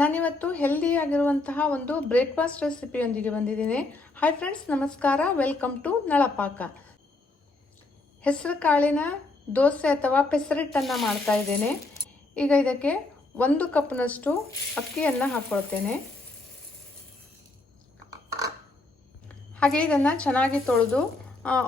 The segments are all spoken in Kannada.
ನಾನಿವತ್ತು ಹೆಲ್ದಿ ಆಗಿರುವಂತಹ ಒಂದು ಬ್ರೇಕ್ಫಾಸ್ಟ್ ರೆಸಿಪಿಯೊಂದಿಗೆ ಬಂದಿದ್ದೇನೆ. ಹಾಯ್ ಫ್ರೆಂಡ್ಸ್, ನಮಸ್ಕಾರ. ವೆಲ್ಕಮ್ ಟು ನಳಪಾಕ. ಹೆಸರು ಕಾಳಿನ ದೋಸೆ ಅಥವಾ ಪೆಸರಿಟ್ಟನ್ನು ಮಾಡ್ತಾ ಇದ್ದೇನೆ. ಈಗ ಇದಕ್ಕೆ 1 ಕಪ್ನಷ್ಟು ಅಕ್ಕಿಯನ್ನು ಹಾಕ್ಕೊಳ್ತೇನೆ. ಹಾಗೆ ಇದನ್ನು ಚೆನ್ನಾಗಿ ತೊಳೆದು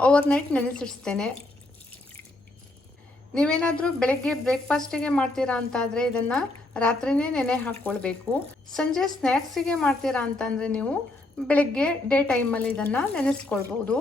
ಓವರ್ನೈಟ್ ನೆನೆಸಿಡ್ತೇನೆ. ನೀವೇನಾದರೂ ಬೆಳಗ್ಗೆ ಬ್ರೇಕ್ಫಾಸ್ಟಿಗೆ ಮಾಡ್ತೀರಾ ಅಂತಾದರೆ ಇದನ್ನು ರಾತ್ರಿನೇ ನೆನೆ ಹಾಕ್ಕೊಳ್ಬೇಕು. ಸಂಜೆ ಸ್ನ್ಯಾಕ್ಸಿಗೆ ಮಾಡ್ತೀರಾ ಅಂತಂದರೆ ನೀವು ಬೆಳಗ್ಗೆ ಡೇ ಟೈಮಲ್ಲಿ ಇದನ್ನು ನೆನೆಸ್ಕೊಳ್ಬೋದು.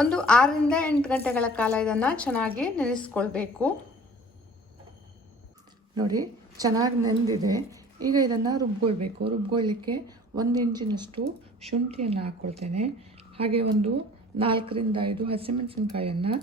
ಒಂದು 6 ರಿಂದ 8 ಗಂಟೆಗಳ ಕಾಲ ಇದನ್ನು ಚೆನ್ನಾಗಿ ನೆನೆಸ್ಕೊಳ್ಬೇಕು. ನೋಡಿ, ಚೆನ್ನಾಗಿ ನೆಂದಿದೆ. ಈಗ ಇದನ್ನು ರುಬ್ಕೊಳ್ಬೇಕು. ರುಬ್ಕೊಳ್ಳಿಕ್ಕೆ 1 ಇಂಚಿನಷ್ಟು ಶುಂಠಿಯನ್ನು ಹಾಕ್ಕೊಳ್ತೇನೆ. ಹಾಗೆ ಒಂದು 4 ರಿಂದ 5 ಹಸಿಮೆಣಸಿನಕಾಯಿಯನ್ನು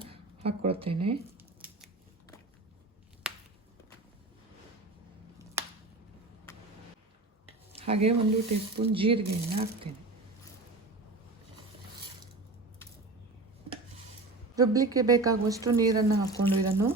ಹಾಕ್ಕೊಳ್ತೇನೆ. ಹಾಗೆ 1 ಟೀ ಸ್ಪೂನ್ ಜೀರಿಗೆಯನ್ನು ಹಾಕ್ತೇನೆ. ರುಬ್ಲಿಕ್ಕೆ ಬೇಕಾಗುವಷ್ಟು ನೀರನ್ನು ಹಾಕ್ಕೊಂಡು ಇದನ್ನು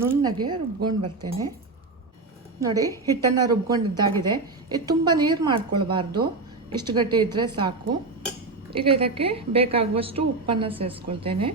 ನುಣ್ಣಗೆ ರುಬ್ಕೊಂಡು ಬರ್ತೇನೆ. ನೋಡಿ, ಹಿಟ್ಟನ್ನು ರುಬ್ಕೊಂಡಿದ್ದಾಗಿದೆ. ಇದು ತುಂಬ ನೀರು ಮಾಡ್ಕೊಳ್ಬಾರ್ದು, ಇಷ್ಟು ಗಟ್ಟಿ ಇದ್ದರೆ ಸಾಕು. ಈಗ ಇದಕ್ಕೆ ಬೇಕಾಗುವಷ್ಟು ಉಪ್ಪನ್ನು ಸೇರಿಸ್ಕೊಳ್ತೇನೆ.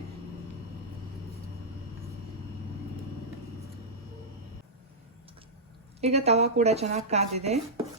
ಈಗ ತವಾ ಕೂಡ ಚೆನ್ನಾಗಿ ಕಾದಿದೆ.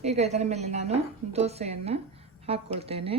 ಈಗ ಇದರ ಮೇಲೆ ನಾನು ದೋಸೆಯನ್ನು ಹಾಕ್ಕೊಳ್ತೇನೆ.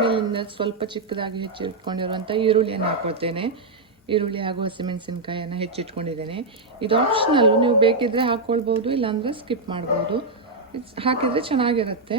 ಮೇಲಿಂದ ಸ್ವಲ್ಪ ಚಿಕ್ಕದಾಗಿ ಹೆಚ್ಚಿಟ್ಕೊಂಡಿರುವಂಥ ಈರುಳ್ಳಿಯನ್ನು ಹಾಕ್ಕೊಳ್ತೇನೆ. ಈರುಳ್ಳಿ ಹಾಗೂ ಹಸಿಮೆಣಸಿನಕಾಯಿಯನ್ನು ಹೆಚ್ಚಿಟ್ಕೊಂಡಿದ್ದೇನೆ. ಇದು ಆಪ್ಷನಲ್ಲು, ನೀವು ಬೇಕಿದ್ರೆ ಹಾಕ್ಕೊಳ್ಬೋದು, ಇಲ್ಲಾಂದರೆ ಸ್ಕಿಪ್ ಮಾಡ್ಬೋದು. ಹಾಕಿದರೆ ಚೆನ್ನಾಗಿರುತ್ತೆ.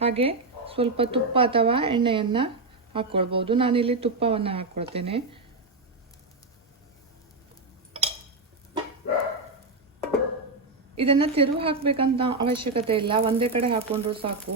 ಹಾಗೆ ಸ್ವಲ್ಪ ತುಪ್ಪ ಅಥವಾ ಎಣ್ಣೆಯನ್ನು ಹಾಕ್ಕೊಳ್ಬೋದು. ನಾನಿಲ್ಲಿ ತುಪ್ಪವನ್ನು ಹಾಕ್ಕೊಳ್ತೇನೆ. ಇದನ್ನು ತಿರುವು ಹಾಕಬೇಕಂತ ಅವಶ್ಯಕತೆ ಇಲ್ಲ, ಒಂದೇ ಕಡೆ ಹಾಕ್ಕೊಂಡ್ರೂ ಸಾಕು.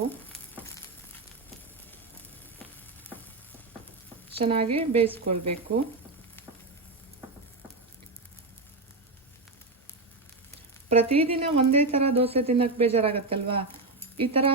ಚೆನ್ನಾಗಿ ಬೇಯಿಸ್ಕೊಳ್ಬೇಕು. ಪ್ರತಿದಿನ ಒಂದೇ ಥರ ದೋಸೆ ತಿನ್ನಕ್ಕೆ ಬೇಜಾರಾಗತ್ತಲ್ವಾ? ಈ ಥರ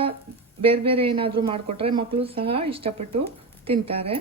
ಬೇರೆ ಬೇರೆ ಏನಾದರೂ ಮಾಡಿಕೊಟ್ರೆ ಮಕ್ಕಳು ಸಹ ಇಷ್ಟಪಟ್ಟು ತಿಂತಾರೆ.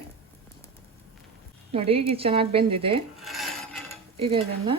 ನೋಡಿ, ಈಗ ಚೆನ್ನಾಗಿ ಬೆಂದಿದೆ. ಈಗ ಇದನ್ನು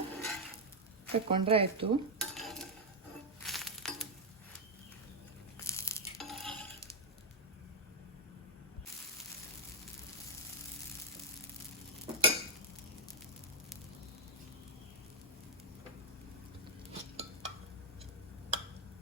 ತಕ್ಕೊಂಡ್ರೆ ಆಯಿತು.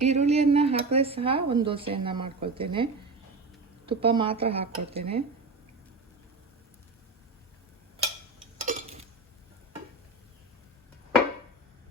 ಈರುಳ್ಳಿಯನ್ನು ಹಾಕಿದ್ರೆ ಸಹ ಒಂದು ದೋಸೆಯನ್ನು ಮಾಡ್ಕೊಳ್ತೇನೆ. ತುಪ್ಪ ಮಾತ್ರ ಹಾಕ್ಕೊಳ್ತೇನೆ.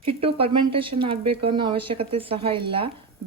ಹಿಟ್ಟು ಫರ್ಮೆಂಟೇಷನ್ ಆಗಬೇಕು ಅನ್ನೋ ಅವಶ್ಯಕತೆ ಸಹ ಇಲ್ಲ,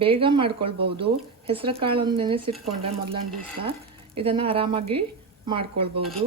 ಬೇಗ ಮಾಡ್ಕೊಳ್ಬೋದು. ಹೆಸರು ಕಾಳನ್ನು ನೆನೆಸಿಟ್ಕೊಂಡ್ರೆ ಮೊದಲನೇ ದಿವಸ ಇದನ್ನು ಆರಾಮಾಗಿ ಮಾಡ್ಕೊಳ್ಬೋದು.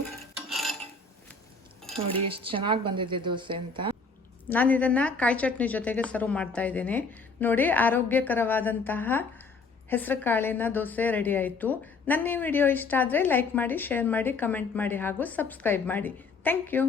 ನೋಡಿ ಎಷ್ಟು ಚೆನ್ನಾಗಿ ಬಂದಿದೆ ದೋಸೆ ಅಂತ. ನಾನು ಇದನ್ನು ಕಾಯಿ ಚಟ್ನಿ ಜೊತೆಗೆ ಸರ್ವ್ ಮಾಡ್ತಾ ಇದ್ದೇನೆ. ನೋಡಿ, ಆರೋಗ್ಯಕರವಾದಂತಹ ಹೆಸರು ಕಾಳಿನ ದೋಸೆ ರೆಡಿ ಆಯಿತು. ನನ್ನ ಈ ವಿಡಿಯೋ ಇಷ್ಟ ಆದರೆ ಲೈಕ್ ಮಾಡಿ, ಶೇರ್ ಮಾಡಿ, ಕಮೆಂಟ್ ಮಾಡಿ ಹಾಗೂ ಸಬ್ಸ್ಕ್ರೈಬ್ ಮಾಡಿ. Thank you.